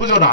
খুঁজো না।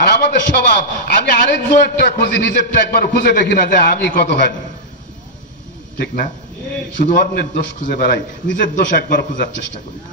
আর আমাদের স্বভাব, আমি আরেকজনেরটা খুঁজি, নিজেরটা একবার খুঁজে দেখি না যে আমি কতখানি। ঠিক না? শুধু অন্যের দোষ খুঁজে বেড়াই, নিজের দোষ একবার খোঁজার চেষ্টা করি না।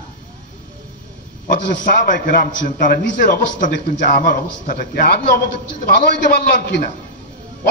অথচ সাহাবায়ে কেরাম ছিলেন, তারা নিজের অবস্থা দেখতেন যে আমার অবস্থাটা কি, আমি অমকের চেয়ে ভালো হইতে পারলাম কিনা,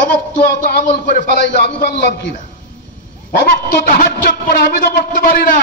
অমক তো অত আমল করে ফেলাইলো আমি পারলাম কিনা, অমক তো তাহাজ্জুদ পড়ে আমি তো পড়তে পারি না,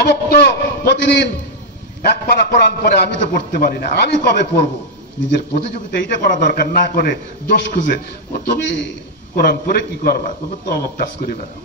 অমক তো প্রতিদিন এক পারা কোরআন পড়ে আমি তো পড়তে পারি না, আমি কবে পড়বো। নিজের প্রতিযোগিতা এইটা করা দরকার, না করে দোষ খুঁজে তুমি কোরআন পড়ে কি করবা, তুমি তো অমক কাজ করি বেড়াও।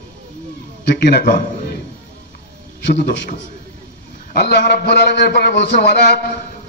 ঠিক কিনা কর? শুধু দোষ খুঁজে। আল্লাহ রাব্বুল আলামিন পরে বলছেন ওয়ালা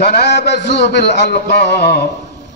তানাবাযু বিল আলকাব,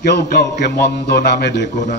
কেউ কাউকে মন্দ নামে ডেকো না।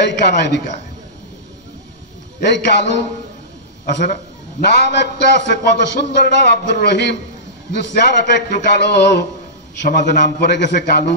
এই কানাই দিকায়, এই কালু আছে না, নাম একটা আছে কত সুন্দর নাম আব্দুর রহিম, কিন্তু চেহারাটা একটু কালো, সমাজে নাম পড়ে গেছে কালু।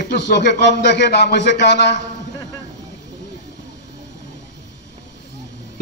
একটু চোখে কম দেখে, নাম হয়েছে কানা।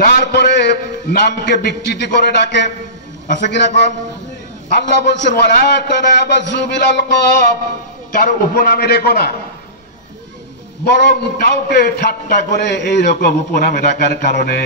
তারপরে নামকে বিকৃতি করে ডাকে, আছে কিনা কন? আল্লাহ বলছেন ওয়ালা তানাবাযু বিল আলকাব, কারো উপনামে রেখো না, বরং কাউকে ঠাট্টা করে এইরকম উপনামে ডাকার কারণে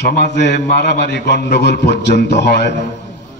সমাজে মারামারি গন্ডগোল পর্যন্ত হয়।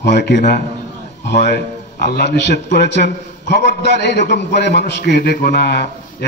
হয় কিনা? হয়। আল্লাহ নিষেধ করেছেন খবরদার এইরকম করে মানুষকে ডেকো না।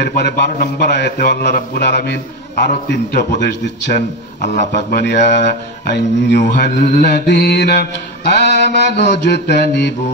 এরপরে 12 নম্বর আয়াতে আল্লাহ রাব্বুল আলামিন আরো 3টা উপদেশ দিচ্ছেন। আল্লাহ পাক বলেন ইয়া আইয়ুহাল্লাযীনা আমানু জতানিবু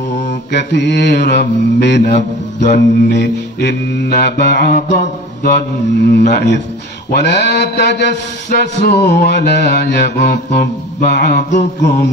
কাসীরাম মিনাদ-দন্নি ইন্না বা'দাদ-দন্নি ইসম ওয়া লা তাজাসসু ওয়া লা ইয়াগতাব বা'দুকুম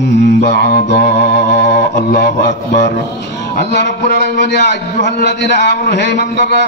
বা'দা। আল্লাহু আকবার। আল্লাহ রাব্বুল আলামিন ইয়া আইয়ুহাল্লাযীনা আমানু, হে ঈমানদাররা,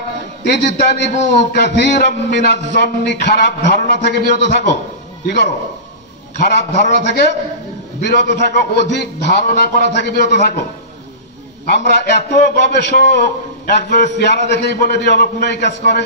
ইজতানিবু কাসীরাম মিনাজ-জন্নি, খারাপ ধারণা থেকে বিরত থাকো। কি করো? খারাপ ধারণা থেকে বিরত থাকো, অধিক ধারণা করা থেকে বিরত থাকো। আমরা এত গবেষক, একজনের চেহারা দেখেই বলে দিই অমুক এই কাজ করে।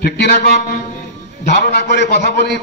ঠিক কিনা কম? ধারণা করে কথা বলি,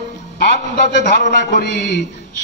আন্দাজে ধারণা করি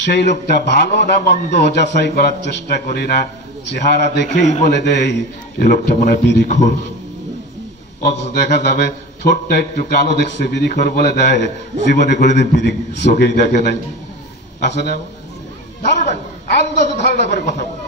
সেই লোকটা ভালো না মন্দ যাচাই করার চেষ্টা করি না, চেহারা দেখেই বলে দেই এই লোকটা মনে হয় বিড়িখোর। অথচ দেখা যাবে ঠোঁটটা একটু কালো দেখছে, বিড়িখোর বলে দেয়, জীবনে কোনোদিন বিড়ি চোখেই দেখে নাই। আছে না? ধারণা, আন্দাজে ধারণা করে কথা বলে।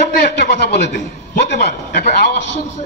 এমনি একটা কথা বলে দেই, হতে পারে একটা আওয়াজ শুনছে,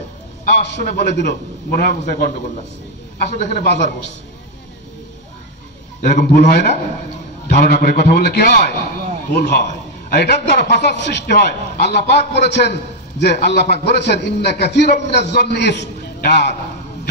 আওয়াজ শুনে বলে দিল মনে হয় বুঝে গন্ডগোল লাগছে, আসলে এখানে বাজার বসছে। এরকম ভুল হয় না? ধারণা করে কথা বললে কি হয়? ভুল হয়। আর এটার দ্বারা ফাসাদ সৃষ্টি হয়। আল্লাহ পাক বলেছেন যে, আল্লাহ পাক বলেছেন ইন্না কাসীরাম মিনাজ-জন্নি ইসম,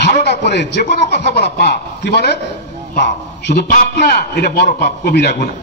ধারণা করে যে কোনো কথা বলা পাপ। কি বলে? পাপ। শুধু পাপ না, এটা বড় পাপ, কবিরা গুনাহ।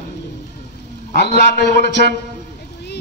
আল্লাহ নবী বলেছেন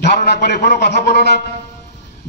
ধারণা করে কোনো কথা বলো না।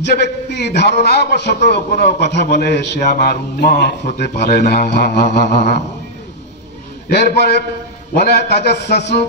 যে ব্যক্তি ধারণাবশত কোনো কথা বলে সে আমার উম্মত হতে পারে না। এরপরে ওয়ালা তাজাসসু,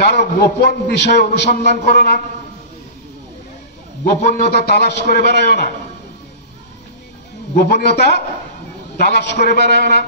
কারো গোপন বিষয় অনুসন্ধান করো না, গোপনীয়তা তালাশ করে বেড়ায়ও না, গোপনীয়তা তালাশ করে বেড়ায়ও না,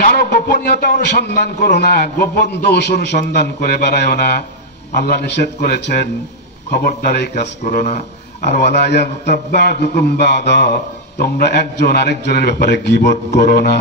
কারো গোপনীয়তা অনুসন্ধান করো না, গোপন দোষ অনুসন্ধান করে বেড়ায়ও না। আল্লাহ নিষেধ করেছেন খবরদার এই কাজ করো না। আর ওয়ালা ইয়াগতাব বা'দুকুম বা'দা, তোমরা একজন আরেকজনের ব্যাপারে গীবত করো না।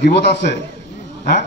গীবত আছে? হ্যাঁ,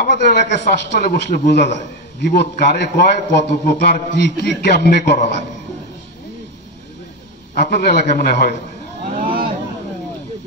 আমাদের এলাকায় চাষটালে বসলে বোঝা যায় গীবত কারে কয়, কত প্রকার, কি কি কেমনে করা লাগে। আপনাদের এলাকায় মনে হয়।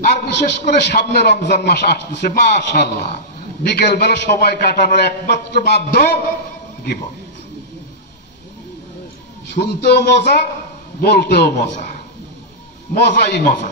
আর বিশেষ করে সামনে রমজান মাস আসতেছে, মাশাআল্লাহ, বিকেল বেলা সবাই কাটানোর একমাত্র মাধ্যম গীবত। শুনতেও মজা, বলতেও মজা, মজাই মজা।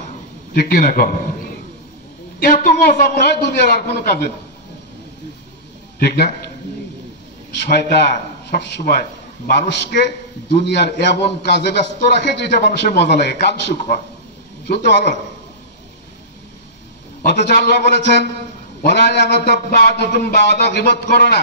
ঠিক কিনা কর? এত মজা মনে হয় দুনিয়ার আর কোনো কাজে না। ঠিক না? শয়তান সবসময় মানুষকে দুনিয়ার এমন কাজে ব্যস্ত রাখে যেটা মানুষের মজা লাগে, কান সুখ হয়, শুনতে ভালো লাগে। অথচ আল্লাহ বলেছেন ওয়ালা ইয়াগতাব বা'দুকুম বা'দা, গীবত করো না।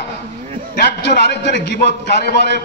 একজন আরেকজনের গীবত কারে বলে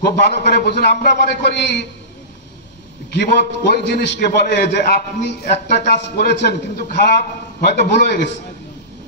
খুব ভালো করে বুঝুন। আমরা মনে করি গীবত ওই জিনিসকে বলে যে আপনি একটা কাজ করেছেন কিন্তু খারাপ, হয়তো ভুল হয়ে গেছে,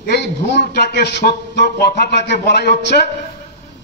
এই ভুলটাকে সত্য কথাটাকে বলাই হচ্ছে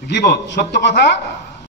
গীবত। সত্য কথা